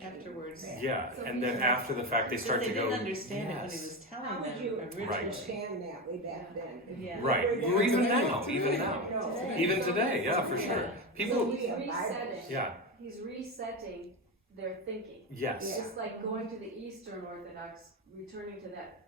Afterwards. Yeah, So and then he- after the fact, they start to They go, didn't understand it when he yes. was telling How would them you originally. Right. understand that way back then? Yeah. Right, or even now, even today, yeah, for sure. Yeah. So People, he's resetting. yeah, He's resetting their thinking. yes, It's like going to the Eastern Orthodox, returning to that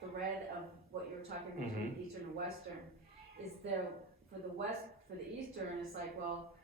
thread of what you were talking about between Eastern and Western, is there for the Eastern, it's like, well,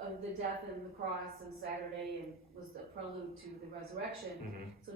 of the death and the cross and Saturday and was the prelude to the resurrection. So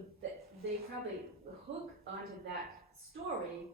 they probably hook onto that story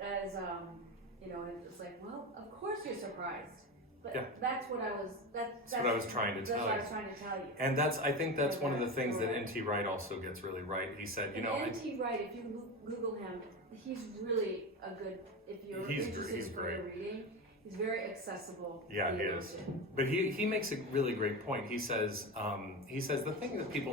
as and it's like, well, of course you're surprised. But Yeah. that's what I was that's what I was trying to that's tell what I you. was trying to tell you. And I think that's one of the things that Correct. N.T. Wright also gets really right. He said, N.T. Wright, if you Google him, he's really a good, if you're He's interested in great. further reading, he's very accessible. Yeah, he is. theologian. But he makes a really great point. He says the thing that people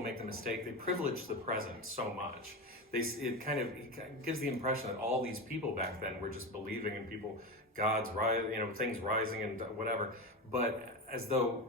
make the mistake, they privilege the present so much. It kind of gives the impression that all these people back then were just believing in God's things rising and whatever. But as though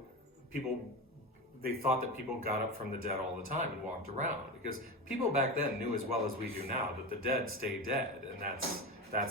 they thought that people got up from the dead all the time and walked around, because people back then knew as well as we do now that the dead stay dead, and that's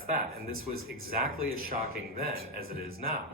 that. And this was exactly as shocking then as it is now.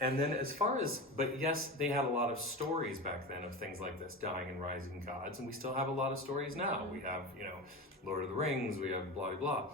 And then but yes, they had a lot of stories back then of things like this, dying and rising gods, and we still have a lot of stories now. We have, Lord of the Rings, we have blah, blah, blah.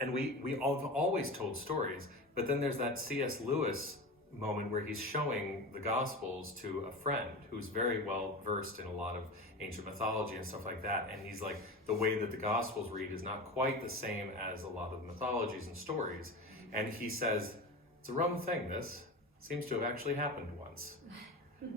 And we all always told stories, but then there's that C.S. Lewis moment where he's showing the Gospels to a friend who's very well versed in a lot of ancient mythology and stuff like that, and he's like, the way that the Gospels read is not quite the same as a lot of the mythologies and stories, and he says, it's a rum thing, this seems to have actually happened once.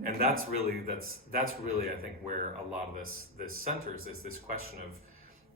And that's really I think where a lot of this centers, is this question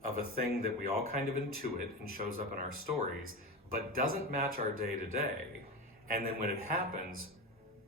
of a thing that we all kind of intuit and shows up in our stories, but doesn't match our day to day. And then when it happens,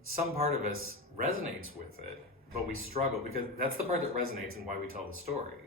some part of us resonates with it, but we struggle, because that's the part that resonates and why we tell the story.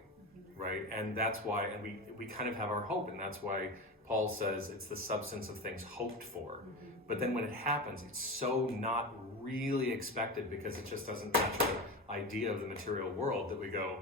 right? And that's why, and we kind of have our hope, and that's why Paul says it's the substance of things hoped for. But then when it happens, it's so not really expected because it just doesn't match the idea of the material world that we go,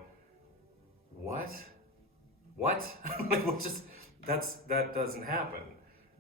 what? Like, we'll just, that doesn't happen.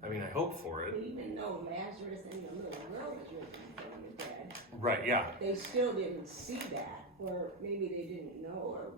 I mean, I hope for it. Even though Lazarus and the little girl was risen from the dead, Right, yeah. they still didn't see that, or maybe they didn't know, or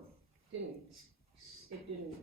it didn't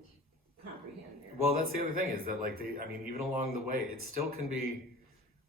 comprehend their. Well, that's the other thing is that, like, even along the way, it still can be,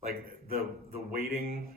like, the waiting,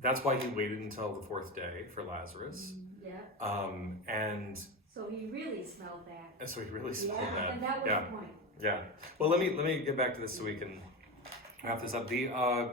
that's why he waited until the fourth day for Lazarus. Yeah. And So he really smelled that. so he really smelled Yeah, that. And that was Yeah. the point. Yeah. Well, let me get back to this so we can wrap this up. Yeah.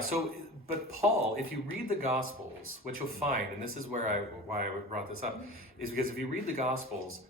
So, but Paul, if you read the Gospels, what you'll find, and this is why I brought this up, is because if you read the Gospels,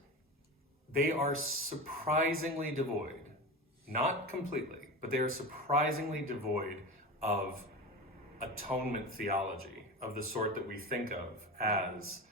they are surprisingly devoid, not completely, but they are surprisingly devoid of atonement theology of the sort that we think of as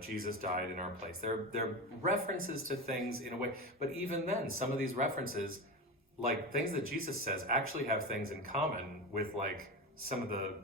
Jesus died in our place. They're references to things in a way, but even then, some of these references, like things that Jesus says, actually have things in common with like some of the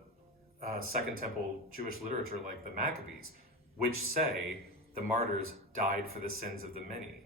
Second Temple Jewish literature, like the Maccabees, which say the martyrs died for the sins of the many.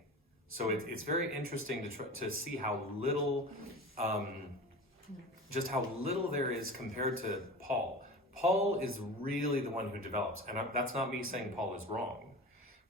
So it's very interesting to see how little, just how little there is compared to Paul. Paul is really the one who develops, and that's not me saying Paul is wrong,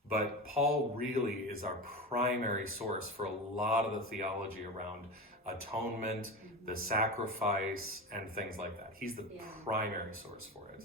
but Paul really is our primary source for a lot of the theology around atonement, the sacrifice, and things like that. He's the primary source for it.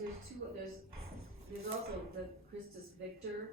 There's also the Christus Victor,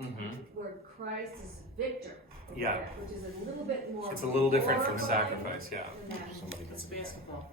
Mm-hmm. where Christ is victor. Yeah. there, which is a little bit more. It's a little different from glorified sacrifice, yeah. than that. It's basketball.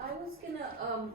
I was gonna,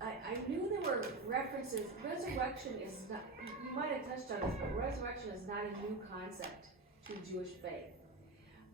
I knew there were references, resurrection is not, you might have touched on this, but resurrection is not a new concept to Jewish faith.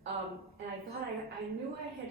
And I thought, I knew I had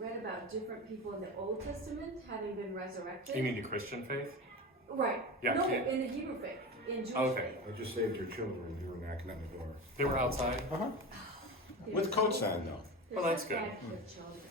read about different people in the Old Testament having been resurrected. You mean the Christian faith? Right. Yeah, No, yeah. in the Hebrew faith, in Jewish Okay. faith. I just saved your children who were knocking on the door. They were outside? With coats on, though. There's Well, that's not good. bad for children.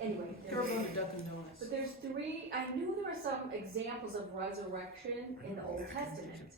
Anyway, They're there's, going to Dunkin' Donuts. but there's three, I knew there were some examples of resurrection in the Old Testament.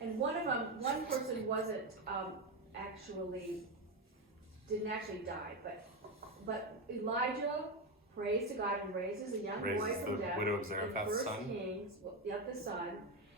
And one of them, one person wasn't, didn't actually die, but Elijah prays to God and raises a young boy Raises from the death. widow of in Zarephath's 1 son. Kings, the son,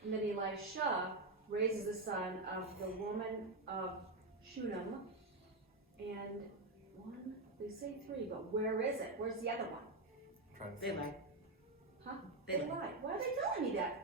and then Elisha raises the son of the woman of Shunem, and they say three, but where is it? Where's the other one? Trying to They think. lied. Huh? They They lied. lied. Why are they telling me that?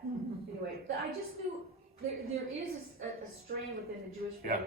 Anyway, but I just knew there is a strain within the Jewish faith Yeah.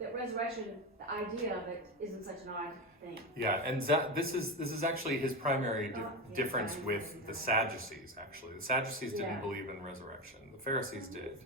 that resurrection, the idea of it, isn't such an odd thing. Yeah, and this is actually his primary difference with the Sadducees. Actually, the Sadducees didn't Yeah. believe in resurrection. The Pharisees did.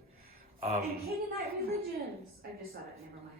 And Canaanite religions. I just thought it. Never mind.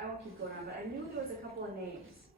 I won't keep going on. But I knew there was a couple of names.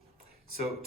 So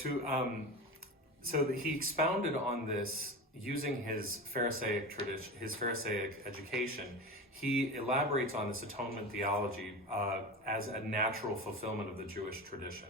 he expounded on this using his Pharisaic tradition, his Pharisaic education. He elaborates on this atonement theology as a natural fulfillment of the Jewish tradition.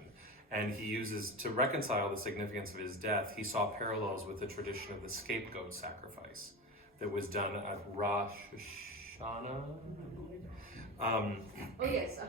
And he uses, to reconcile the significance of his death, he saw parallels with the tradition of the scapegoat sacrifice that was done at Rosh Hashanah. Oh yes.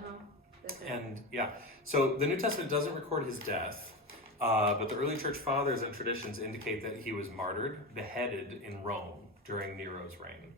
That's it. And yeah, so the New Testament doesn't record his death, but the early church fathers and traditions indicate that he was martyred, beheaded in Rome during Nero's reign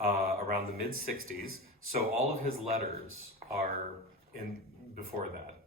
around the mid-60s. So all of his letters are in before that.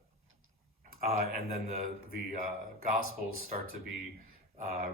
And then the Gospels start to be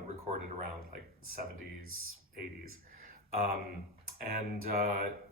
recorded around like 70s, 80s.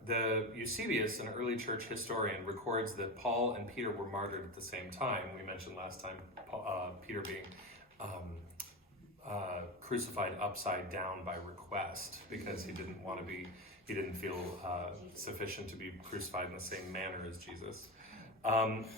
The Eusebius, an early church historian, records that Paul and Peter were martyred at the same time. We mentioned last time Peter being crucified upside down by request because he didn't feel sufficient to be crucified in the same manner as Jesus.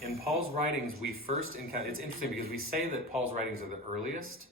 In Paul's writings, we first encounter, it's interesting because we say that Paul's writings are the earliest,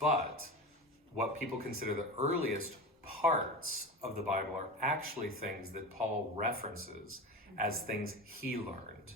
but what people consider the earliest parts of the Bible are actually things that Paul references as things he learned.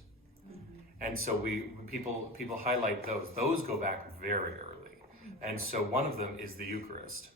And so people highlight those. Those go back very early. And so one of them is the Eucharist.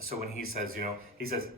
So when he says,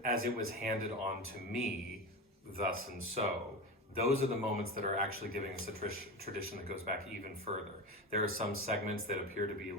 as it was handed on to me, thus and so, those are the moments that are actually giving us a tradition that goes back even further. There are some segments that appear to be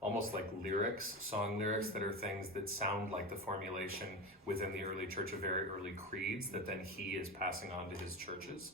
almost like lyrics, song lyrics, that are things that sound like the formulation within the early church of very early creeds that then he is passing on to his churches.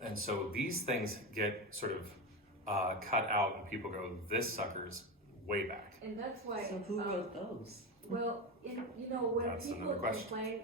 And so these things get sort of cut out and people go, this sucker's way back. And that's why. So who wrote those? Well, when That's people another question. complain,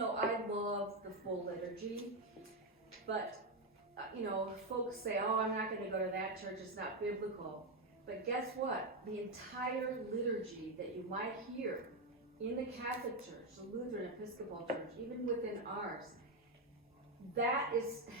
I love the full liturgy, but, folks say, oh, I'm not going to go to that church, it's not biblical. But guess what? The entire liturgy that you might hear in the Catholic Church, the Lutheran Episcopal Church, even within ours, that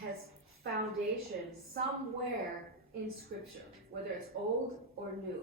has foundation somewhere in Scripture, whether it's old or new.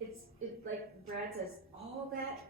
It's like Brad says, all that,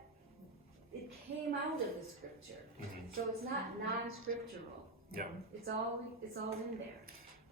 it came out of the Scripture. Mm-hmm. So it's not non-scriptural. Yeah. It's all in there.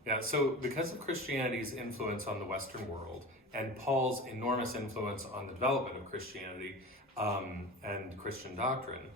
Yeah, so because of Christianity's influence on the Western world and Paul's enormous influence on the development of Christianity and Christian doctrine,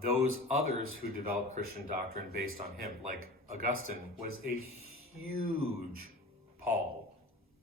those others who developed Christian doctrine based on him, like Augustine, was a huge Paul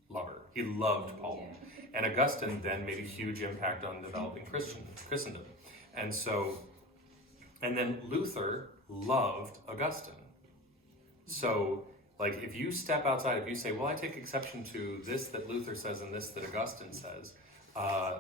lover. He loved Paul. Yeah. And Augustine then made a huge impact on developing Christendom. And then Luther loved Augustine. So, if you step outside, if you say, well, I take exception to this that Luther says and this that Augustine says,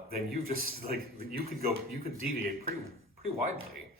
then you just, you could deviate pretty widely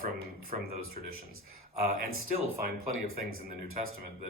from those traditions and still find plenty of things in the New Testament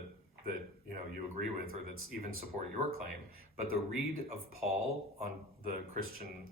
that you agree with or that's even support your claim. But the read of Paul on the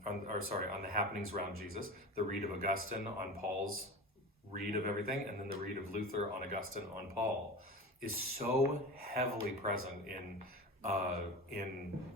on the happenings around Jesus, the read of Augustine on Paul's read of everything, and then the read of Luther on Augustine on Paul is so heavily present in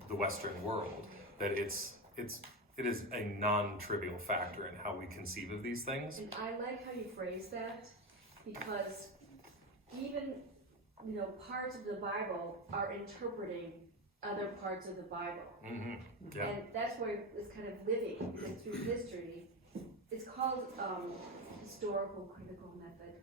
the Western world that it is a non-trivial factor in how we conceive of these things. And I like how you phrase that, because even parts of the Bible are interpreting other parts of the Bible. Mm-hmm. Yeah. And that's where it's kind of living, and through history. It's called historical critical method.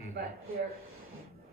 Mm-hmm. But they're,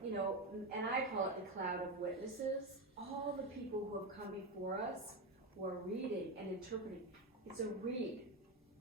and I call it the cloud of witnesses. All the people who have come before us, who are reading and interpreting. It's a read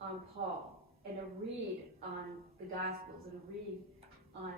on Paul, and a read on the Gospels, and a read on,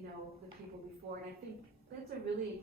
the people before. And I think that's a really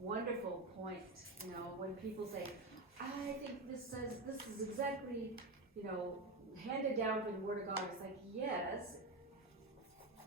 wonderful point, when people say, I think this is exactly, handed down from the Word of God. It's like, yes,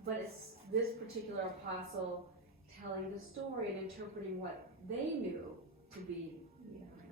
but it's this particular apostle telling the story and interpreting what they knew to be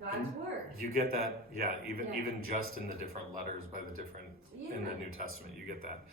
God's Word. You get that, even just in the different letters by the different, in the New Testament, you get that.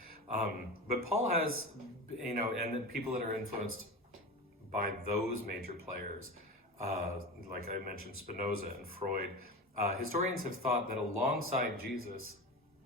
But Paul has, and the people that are influenced by those major players, like I mentioned, Spinoza and Freud, historians have thought that alongside Jesus,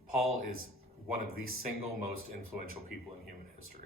Paul is one of the single most influential people in human history.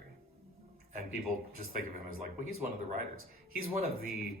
And people just think of him as he's one of the writers. He's one of the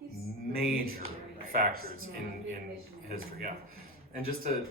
major factors in history, yeah. And just to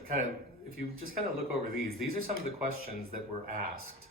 if you just look over these are some of the questions that were asked.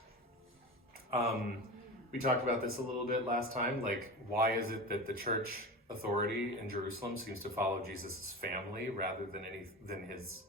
We talked about this a little bit last time, why is it that the church authority in Jerusalem seems to follow Jesus' family rather than his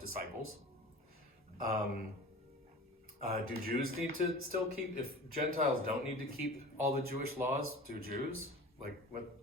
disciples? Do Jews need to still keep, if Gentiles don't need to keep all the Jewish laws, do Jews? What?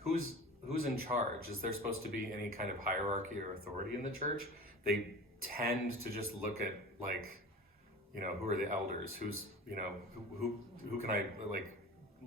Who's in charge? Is there supposed to be any kind of hierarchy or authority in the church? They tend to just look at who are the elders? Who's who can I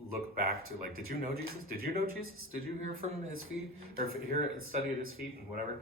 look back to? Did you know Jesus? Did you know Jesus? Did you hear from his feet or study at his feet and whatever?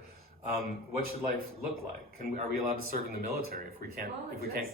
What should life look like? Are we allowed to serve in the military if we can't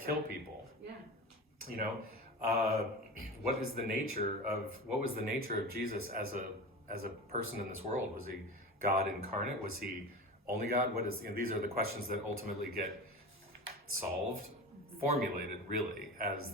kill people? Yeah. What was the nature of Jesus as a person in this world? Was he God incarnate? Was he only God? What is, these are the questions that ultimately get solved, formulated really as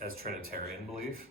as Trinitarian belief.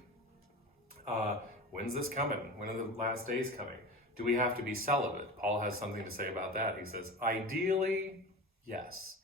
When's this coming? When are the last days coming? Do we have to be celibate? Paul has something to say about that. He says, ideally, yes.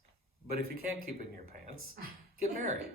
But if you can't keep it in your pants, get married.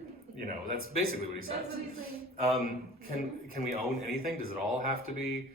That's basically what he says. That's what he's saying. Can we own anything? Does it all have to be,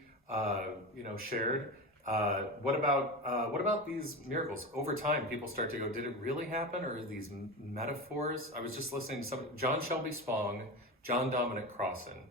shared? What about these miracles? Over time, people start to go, did it really happen? Or are these metaphors? I was just listening to John Shelby Spong, John Dominic Crossan,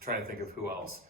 trying to think of who else.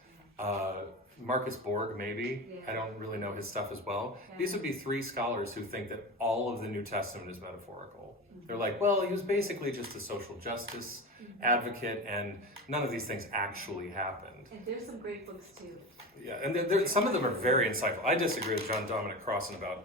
Marcus Borg, maybe. Yeah. I don't really know his stuff as well. Yeah. These would be three scholars who think that all of the New Testament is metaphorical. They're like, well, he was basically just a social justice advocate, and none of these things actually happened. And there's some great books too. Yeah, and some of them are very insightful. I disagree with John Dominic Crossan about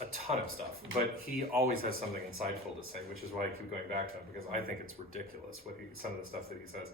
a ton of stuff, but he always has something insightful to say, which is why I keep going back to him, because I think it's ridiculous some of the stuff that he says.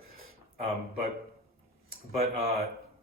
But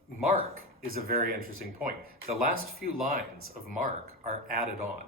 Mark is a very interesting point. The last few lines of Mark are added on.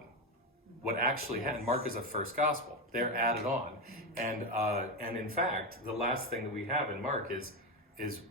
What actually happened, Mark is a first gospel. They're added on. And in fact, the last thing that we have in Mark is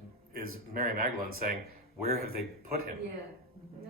Mary Magdalene saying, where have they put him? Yeah.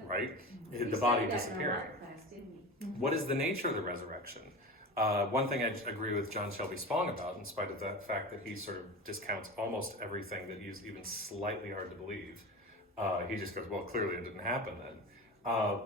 Right? We The studied body that in our disappearing. art class, didn't we? What is the nature of the resurrection? One thing I agree with John Shelby Spong about, in spite of the fact that he sort of discounts almost everything that is even slightly hard to believe. He just goes, well, clearly it didn't happen then.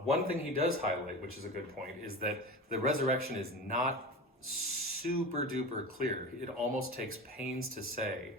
One thing he does highlight, which is a good point, is that the resurrection is not super duper clear. It almost takes pains to say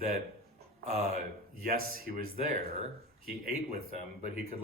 that, yes, he was there, he ate with them, but he could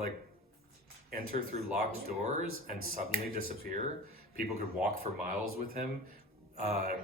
enter through locked doors and suddenly disappear. People could walk for miles with him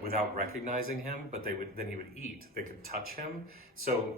without recognizing him, but then he would eat. They could touch him. So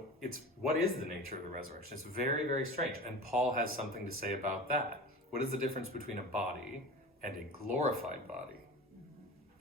what is the nature of the resurrection? It's very, very strange. And Paul has something to say about that. What is the difference between a body and a glorified body?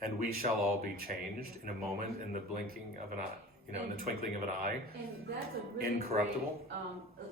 And we shall all be changed in a moment, in the blinking of an eye, in the twinkling of an eye. And that's a really Incorruptible. great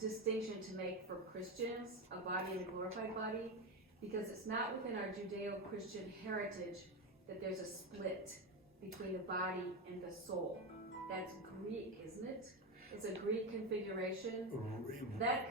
distinction to make for Christians, a body and a glorified body, because it's not within our Judeo-Christian heritage that there's a split between the body and the soul. That's Greek, isn't it? It's a Greek configuration.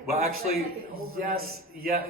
Well, actually, that's like an overlay. yes, yeah.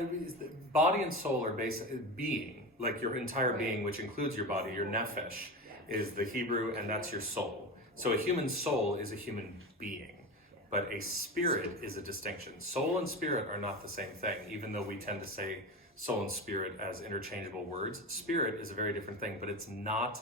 Body and soul are basically being, like your entire Right. being, which includes your body. Your nephesh Yeah. is the Hebrew, and that's your soul. So a human soul is a human being, but a spirit is a distinction. Soul and spirit are not the same thing, even though we tend to say soul and spirit as interchangeable words. Spirit is a very different thing, but it's not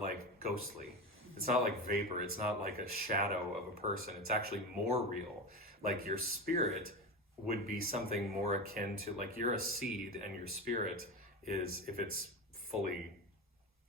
like ghostly. It's not like vapor. It's not like a shadow of a person. It's actually more real. Like your spirit would be something more akin to, like, you're a seed, and your spirit is, if it's fully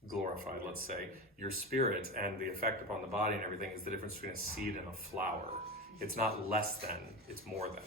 glorified, let's say, your spirit and the effect upon the body and everything is the difference between a seed and a flower. It's not less than, it's more than.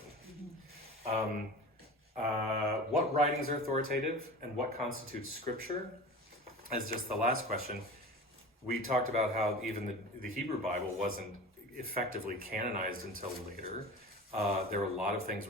What writings are authoritative and what constitutes scripture? As just the last question, we talked about how even the Hebrew Bible wasn't effectively canonized until later. There were a lot of things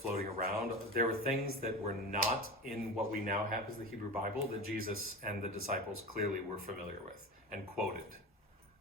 floating around. There were things that were not in what we now have as the Hebrew Bible that Jesus and the disciples clearly were familiar with and quoted.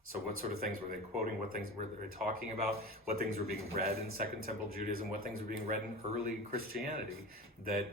So what sort of things were they quoting? What things were they talking about? What things were being read in Second Temple Judaism? What things were being read in early Christianity that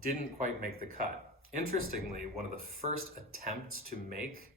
didn't quite make the cut? Interestingly, one of the first attempts to make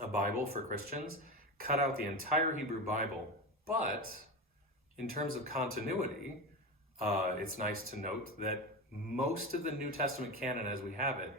a Bible for Christians cut out the entire Hebrew Bible, but in terms of continuity, it's nice to note that most of the New Testament canon as we have it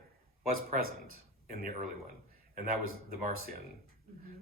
was present in the early one, and that was the Marcion.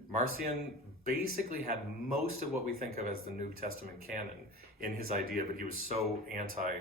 Marcion basically had most of what we think of as the New Testament canon in his idea, but he was so anti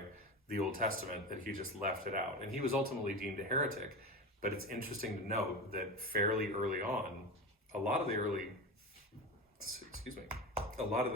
the Old Testament that he just left it out. And he was ultimately deemed a heretic, but it's interesting to note that fairly early on, a lot of the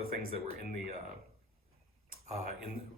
things that were in the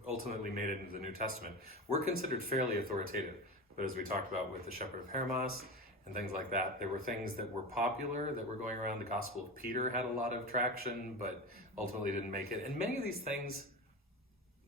ultimately made it into the New Testament were considered fairly authoritative. But as we talked about with the Shepherd of Hermas and things like that, there were things that were popular that were going around. The Gospel of Peter had a lot of traction, but ultimately didn't make it. And many of these things,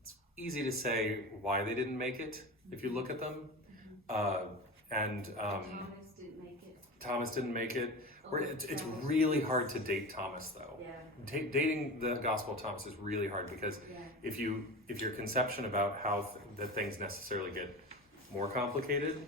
it's easy to say why they didn't make it if you look at them. And Thomas didn't make it. It's really hard to date Thomas though. Yeah. Dating the Gospel of Thomas is really hard because if your conception about how that things necessarily get more complicated,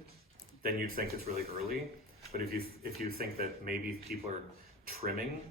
then you'd think it's really early. But if you think that maybe people are trimming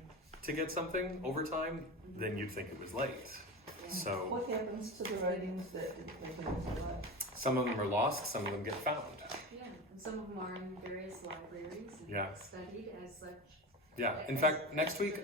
to get something over time, then you'd think it was late. So What happens to the writings that didn't make it into life? some of them are lost, some of them get found. Yeah, and some of them are in various libraries and studied as such. Yeah. In fact, next week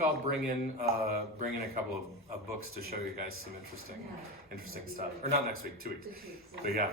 I'll bring in a couple of books to show you guys some interesting stuff. Or not next week, 2 weeks. But yeah,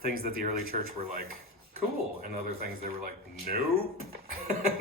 things that the early church were like cool, and other things they were like nope.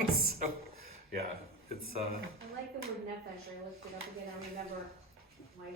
So yeah, it's. I like the word nefesh. I looked it up again. I remember my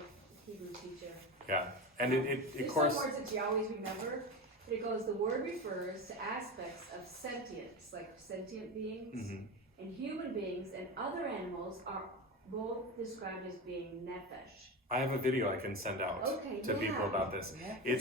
Hebrew teacher. Yeah, and it There's of course. some words that you always remember. It goes. The word refers to aspects of sentience, like sentient beings. Mhm. And human beings and other animals are both described as being nefesh. I have a video I can send out to people about this. It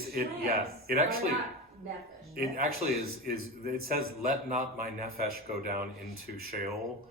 actually is it says let not my nefesh go down into Sheol,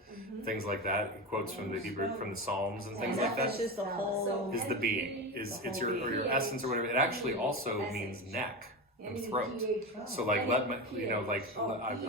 things like that. It quotes from the Hebrew, from the Psalms and things like that. Nefesh is the whole. Is the being, it's your essence or whatever. It actually also means neck and throat. So like let my,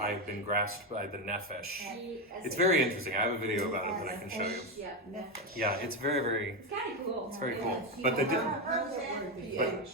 I've been grasped by the nefesh. It's very interesting. I have a video about it that I can show you. Yeah, nefesh. Yeah, it's very It's kind of cool. it's very cool. But Nephesh,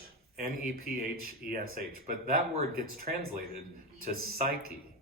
but that word gets translated to psyche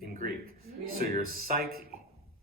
in Greek. So your psyche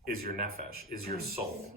is your nephesh, is your soul.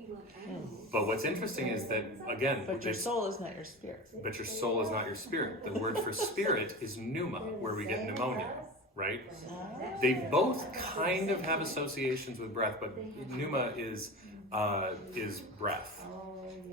But what's interesting is that, again, But your soul is not your spirit. but your soul is not your spirit. The word for spirit is pneuma, where we get pneumonia, right? They both kind of have associations with breath, but pneuma is breath,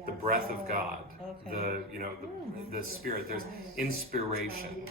the breath of God, the spirit. There's inspiration.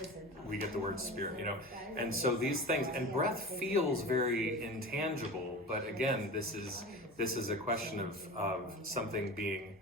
We get the word spirit, and so these things, and breath feels very intangible, but again, this is a question of something being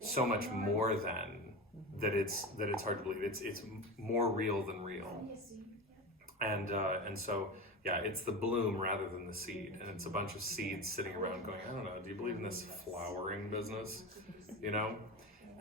so much more than that. It's hard to believe. It's more real than real, and so. Yeah, it's the bloom rather than the seed, and it's a bunch of seeds sitting around going, I don't know, do you believe in this flowering business?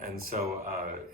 And so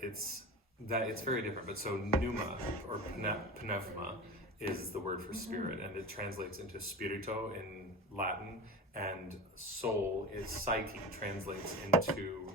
it's very different. But so pneuma or pneuma is the word for spirit, and it translates into spirito in Latin, and soul is psyche, translates into.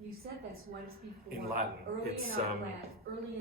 You said this once before. In Latin, early it's in our class, early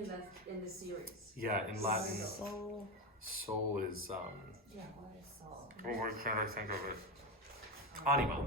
in the series. Yeah, in Latin, Soul. soul is Yeah, what is soul? why can't I think of it? Anima.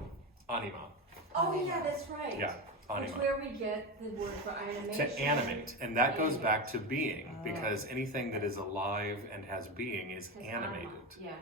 Oh yeah, that's right. Yeah, That's anima. where we get the word for animation. To animate, and that goes back to being, because anything that is alive and has being is animated, Yeah.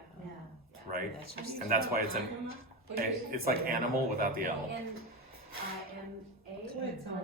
right? That's your And that's why it's like animal without the L. N-I-M-A.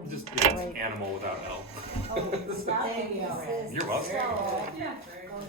Just it's animal without L. Thank you. You're welcome. Yeah.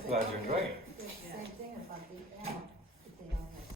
Glad you're enjoying it. Same thing about the L. If they don't